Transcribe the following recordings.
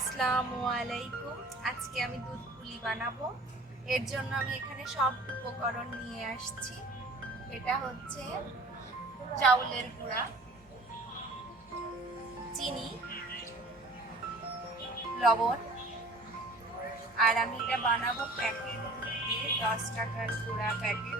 আসসালামু আলাইকুম। আজকে আমি দুধ পুলি বানাবো। এর জন্য আমি এখানে সব উপকরণ নিয়ে আসছি। এটা হচ্ছে চাউলের গুঁড়া, চিনি, লবণ, আর আমি এটা বানাবো প্যাকেট দিয়ে 10 টাকার গুঁড়া প্যাকেট,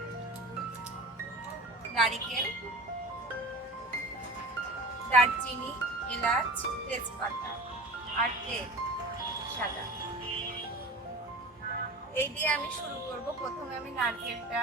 নারিকেল, দারচিনি, এলাচ, তেজপাতা আর তেল সাদা। এই দিয়ে আমি শুরু করব। প্রথমে আমি নারকেলটা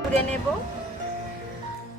কুড়ে নেব।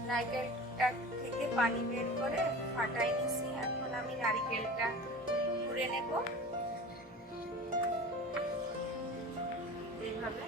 নারকেলটা থেকে পানি বের করে ফাটাই নিছি। এখন আমি নারকেলটা কুড়ে নেব এইভাবে।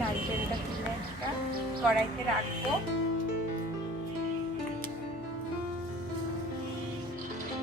নারকেলটা তুলে একটা কড়াইতে রাখবো।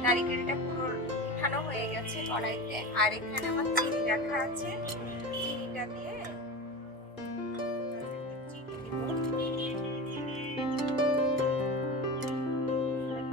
নারকেলটা পুরো উঠানো হয়ে গেছে কড়াইতে। আর এখানে আমার চিনি রাখা আছে, চিনিটা দিয়ে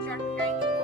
চটকাই দিব।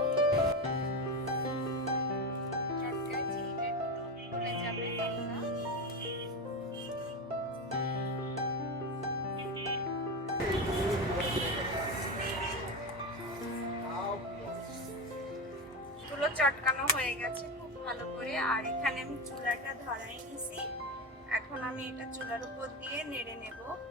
চটকায় চিনিটা একটু গলে যাবে হালকা। তুলো চটকানো হয়ে গেছে খুব ভালো করে। আর এখানে আমি চুলাটা ধরাই নিছি। এখন আমি এটা চুলার উপর দিয়ে নেড়ে নেব।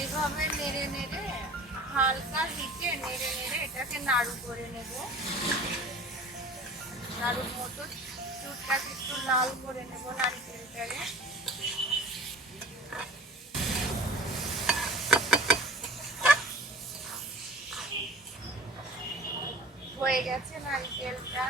এইভাবে নেড়ে নেড়ে হালকা হিটে নেড়ে নেড়ে এটাকে নাড়ু করে নেব। নাড়ুর মতো দুধটাকে একটু লাল করে নেব নারকেলটারে। হয়ে গেছে নারকেলটা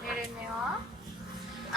নেড়ে নেওয়া।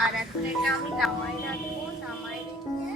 আর এখন এটা আমি নামাই রাখবো। নামাই রেখে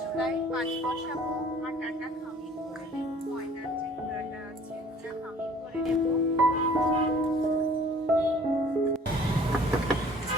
চুলায় পানি বসাবো। আটাটা খামির করে নেব। ময়দার যে গুঁড়াটা আছে ওটা খামির করে নেব।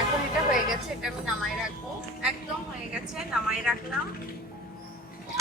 এখন এটা হয়ে গেছে, এটা আমি নামাই রাখবো। একদম হয়ে গেছে, নামাই রাখলাম।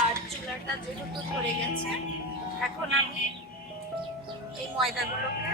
আর চুলাটা যেহেতু ধরে গেছে, এখন আমি এই ময়দাগুলোকে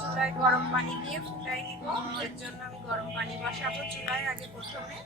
চুলায় গরম পানি দিয়ে ফুটাই নিব। এর জন্য আমি গরম পানি বসাবো চুলায়। আগে প্রথমে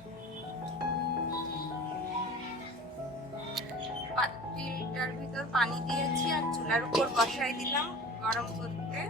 পাতিলটার ভিতর পানি দিয়েছি আর চুলার উপর বসাই দিলাম গরম করতে।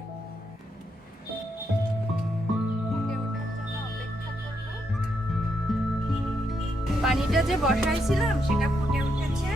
পানিটা যে বসাইছিলাম সেটা ফুটে উঠেছে,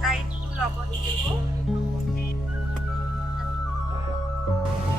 তাই একটু লবণ দেব।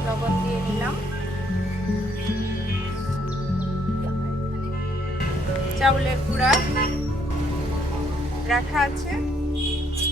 লবণ দিয়ে দিলাম। চাউলের গুঁড়া রাখা আছে,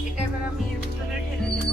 এটা এবার আমি এর ভিতরে ঢেলে দেব।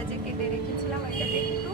চালটা যে কেটে রেখেছিলাম এটাকে একটু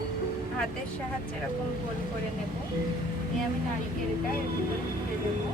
হাতের সাহায্যে এরকম গোল করে নেব, নিয়ে আমি নারিকেলটা এর ভিতরে ভরে দেবো।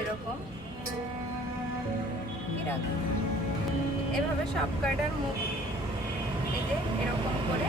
এরকম এভাবে সব কয়টার মুখ এই যে এরকম করে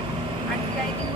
আটকাই দিব।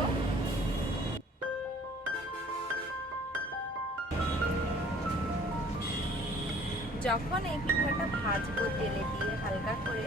যখন এই পিঠাটা ভাজবো তেলে দিয়ে হালকা করে,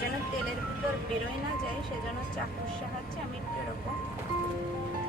যেন তেলের ভিতর বেরোয় না যায়, সেজন্য চাকুর সাহায্যে আমি একটু এরকম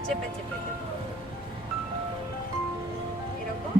চেপে চেপে দেব, এরকম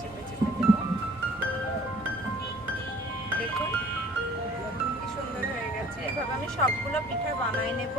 চেপে চেপে দেব। দেখুন কি সুন্দর হয়ে গেছে। এভাবে আমি সবগুলো পিঠা বানাই নেব।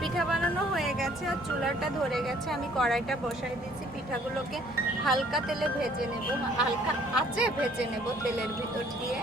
পিঠা বানানো হয়ে গেছে আর চুলাটা ধরে গেছে, আমি কড়াইটা বসাই দিয়েছি। পিঠাগুলোকে হালকা তেলে ভেজে নেব, হালকা আঁচে ভেজে নেব তেলের ভিতর দিয়ে।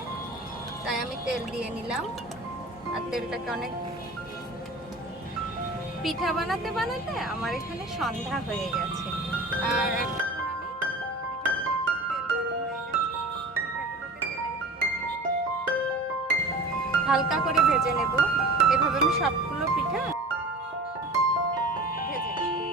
তাই আমি তেল দিয়ে নিলাম আর তেলটাকে অনেক, পিঠা বানাতে বানাতে আমার এখানে সন্ধ্যা হয়ে গেছে। আর হালকা করে ভেজে নেব। এভাবে আমি সবগুলো পিঠা ভেজে নেব।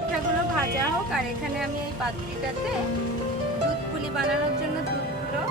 পিঠাগুলো ভাজা হোক, আর এখানে আমি এই পাত্রটাতে দুধ পুলি বানানোর জন্য দুধগুলো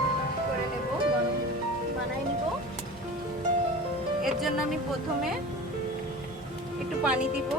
করে নেব, গরম বানাই নিব। এর জন্য আমি প্রথমে একটু পানি দিব।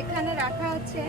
এখানে রাখা আছে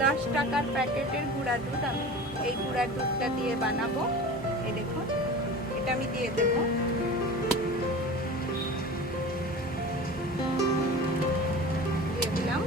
10 টাকার প্যাকেটের গুঁড়া দুধ। আমি এই গুঁড়া দুধটা দিয়ে বানাবো। এই দেখুন, এটা আমি দিয়ে দেব। দিয়ে দিলাম।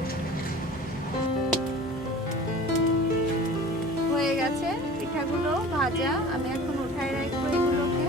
হয়ে গেছে পিঠাগুলো ভাজা। আমি এখন উঠায় রাখবো এগুলোকে।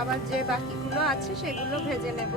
আবার যে বাকিগুলো আছে সেগুলো ভেজে নেব।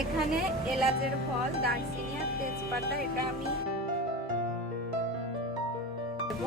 এখানে এলাচের ফল, দারচিনি আর তেজপাতা, এটা আমি দেব।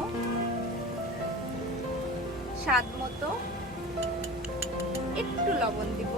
স্বাদ মতো একটু লবণ দিব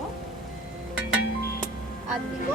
আর দিব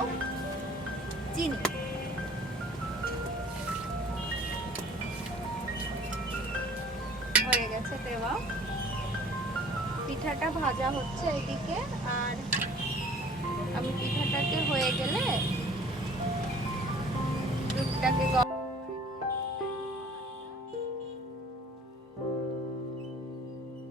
চিনি। হয়ে গেছে দেওয়া। পিঠাটা ভাজা হচ্ছে এদিকে, আর আমি পিঠাটাকে হয়ে গেলে দুধটাকে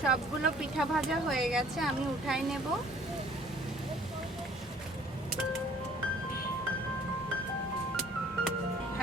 সবগুলো পিঠা ভাজা হয়ে গেছে, আমি উঠাই নেব।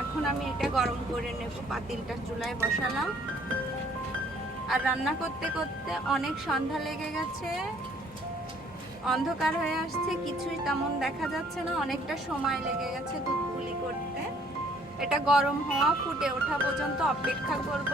এখন আমি এটা গরম করে নেব। পাতিলটা চুলায় বসালাম। আর রান্না করতে করতে অনেক সন্ধ্যা লেগে গেছে, অন্ধকার হয়ে আসছে, কিছুই তেমন দেখা যাচ্ছে না। অনেকটা সময় লেগে গেছে দুধ পুলি করতে। এটা গরম হওয়া, ফুটে ওঠা পর্যন্ত অপেক্ষা করব।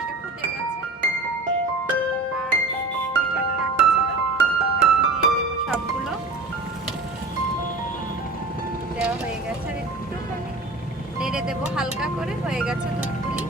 এটা ফুটে গেছে আর পিঠাটা রাখা ছিল, এখন দিয়ে দেবো সবগুলো। দেওয়া হয়ে গেছে আর একটুখানি নেড়ে দেবো হালকা করে। হয়ে গেছে দুধ পুলি।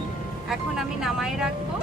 এখন আমি নামাই রাখবো।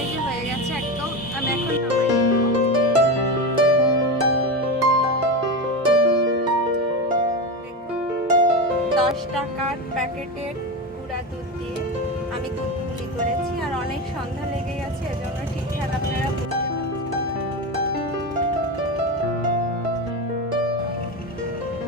এই যে হয়ে গেছে একদম। আমি এখন নামাই রাখবো। টাকার প্যাকেটের গুঁড়া দুধ দিয়ে আমি দুধ পুলি করেছি। আর অনেক সন্ধ্যা লেগে গেছে, এজন্য ঠিকঠাক আপনারা বুঝতে পারছেন না।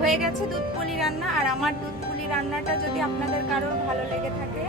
হয়ে গেছে দুধ পুলি রান্না। আর আমার দুধ পুলি রান্নাটা যদি আপনাদের কারোর ভালো লেগে থাকে,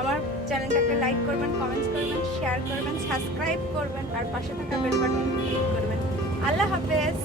আমার চ্যানেলটাকে লাইক করবেন, কমেন্টস করবেন, শেয়ার করবেন, সাবস্ক্রাইব করবেন আর পাশে থাকা বেল বাটন ক্লিক করবেন। আল্লাহ হাফেজ।